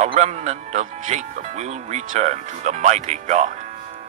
A remnant of Jacob will return to the mighty God.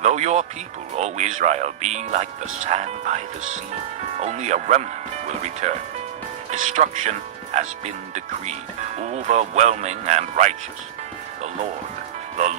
Though your people, O Israel, be like the sand by the sea, only a remnant will return. Destruction has been decreed, overwhelming and righteous. The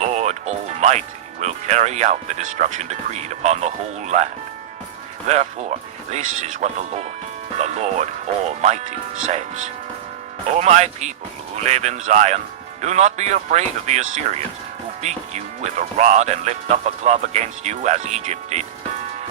Lord Almighty, will carry out the destruction decreed upon the whole land. Therefore, this is what the Lord Almighty says. O my people who live in Zion, do not be afraid of the Assyrians, who beat you with a rod and lift up a club against you as Egypt did.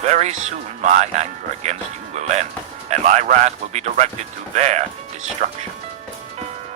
Very soon my anger against you will end, and my wrath will be directed to their destruction.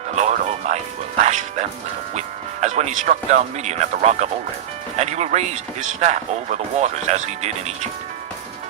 The Lord Almighty will lash them with a whip, as when he struck down Midian at the rock of Oreb, and he will raise his staff over the waters as he did in Egypt.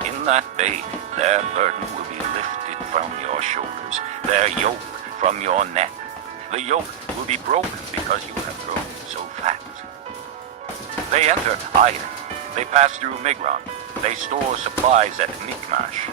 In that day their burden will be lifted from your shoulders, their yoke from your neck. The yoke will be broken because you have grown so fat. They enter Ai, they pass through Migron, they store supplies at Michmash.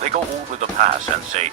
They go over the pass and say,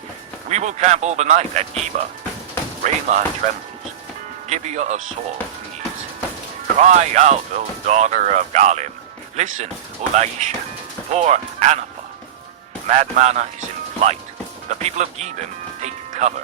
we will camp overnight at Geba. Ramah trembles, Gibeah of Saul flees. Cry out, O daughter of Galim. Listen, O Laisha, for Anapha. Madmana is in flight. The people of Gebim take cover.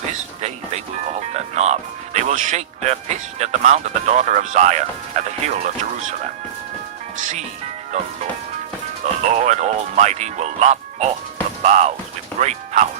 This day they will halt at Nob. They will shake their fist at the mount of the daughter of Zion, at the hill of Jerusalem. See, the Lord Almighty will lop off the boughs with great power.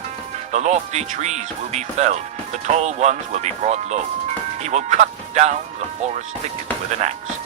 The lofty trees will be felled, the tall ones will be brought low. He will cut down the forest thickets with an axe.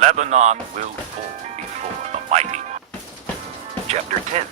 Lebanon will fall before the mighty one. Chapter 10.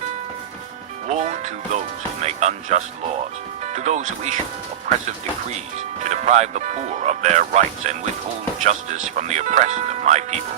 Woe to those who make unjust laws, to those who issue oppressive decrees to deprive the poor of their rights and withhold justice from the oppressed of my people,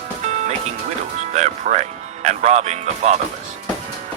making widows their prey and robbing the fatherless.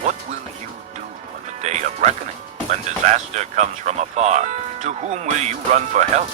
What will you do on the day of reckoning, when disaster comes from afar? To whom will you run for help?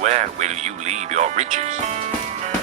Where will you leave your riches?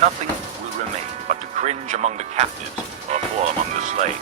Nothing will remain but to cringe among the captives or fall among the slain.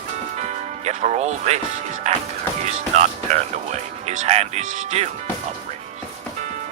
Yet for all this his anger is not turned away, his hand is still upraised.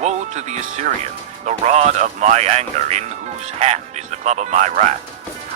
Woe to the Assyrian, the rod of my anger, in whose hand is the club of my wrath.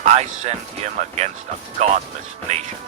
I send him against a godless nation.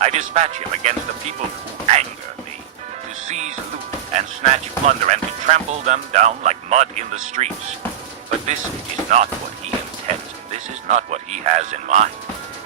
I dispatch him against a people who anger me, to seize loot and snatch plunder and to trample them down like mud in the streets. But this is not what he intends. This is not what he has in mind.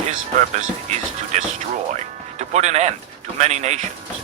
His purpose is to destroy, to put an end to many nations.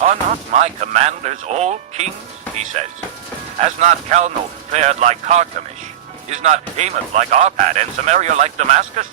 Are not my commanders all kings, he says? Has not Calno fared like Carchemish? Is not Hamath like Arpad and Samaria like Damascus?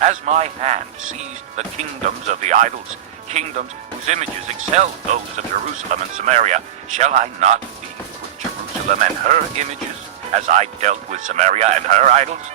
Has my hand seized the kingdoms of the idols, kingdoms whose images excel those of Jerusalem and Samaria? Shall I not deal with Jerusalem and her images, as I dealt with Samaria and her idols?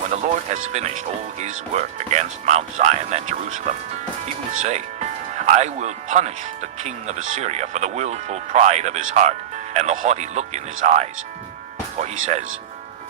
When the Lord has finished all his work against Mount Zion and Jerusalem, he will say, I will punish the king of Assyria for the willful pride of his heart and the haughty look in his eyes. For he says,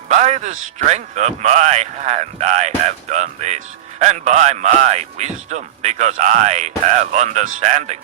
by the strength of my hand I have done this, and by my wisdom, because I have understanding.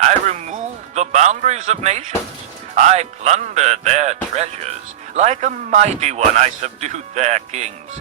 I removed the boundaries of nations. I plundered their treasures. Like a mighty one I subdued their kings.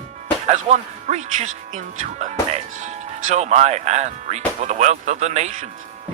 As one reaches into a nest, so my hand reached for the wealth of the nations.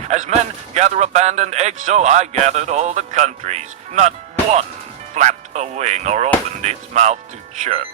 As men gather abandoned eggs, so I gathered all the countries. Not one flapped a wing or opened its mouth to chirp.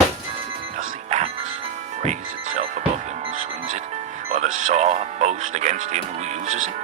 Does the axe raise itself above him who swings it, or the saw boast against him who uses it?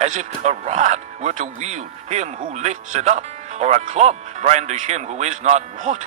As if a rod were to wield him who lifts it up, or a club brandish him who is not wood.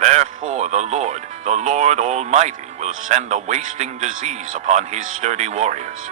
Therefore the Lord Almighty, will send a wasting disease upon his sturdy warriors.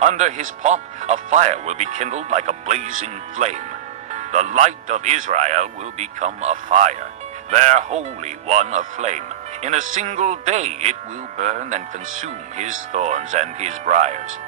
Under his pomp a fire will be kindled like a blazing flame. The light of Israel will become a fire, their Holy One a flame. In a single day it will burn and consume his thorns and his briars.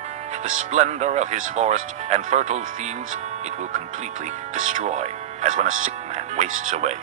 The splendor of his forests and fertile fields it will completely destroy, as when a sick man wastes away.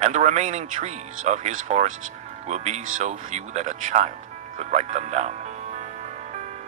And the remaining trees of his forests will be so few that a child could write them down.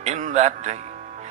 In that day,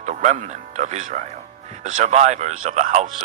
the remnant of Israel, the survivors of the house of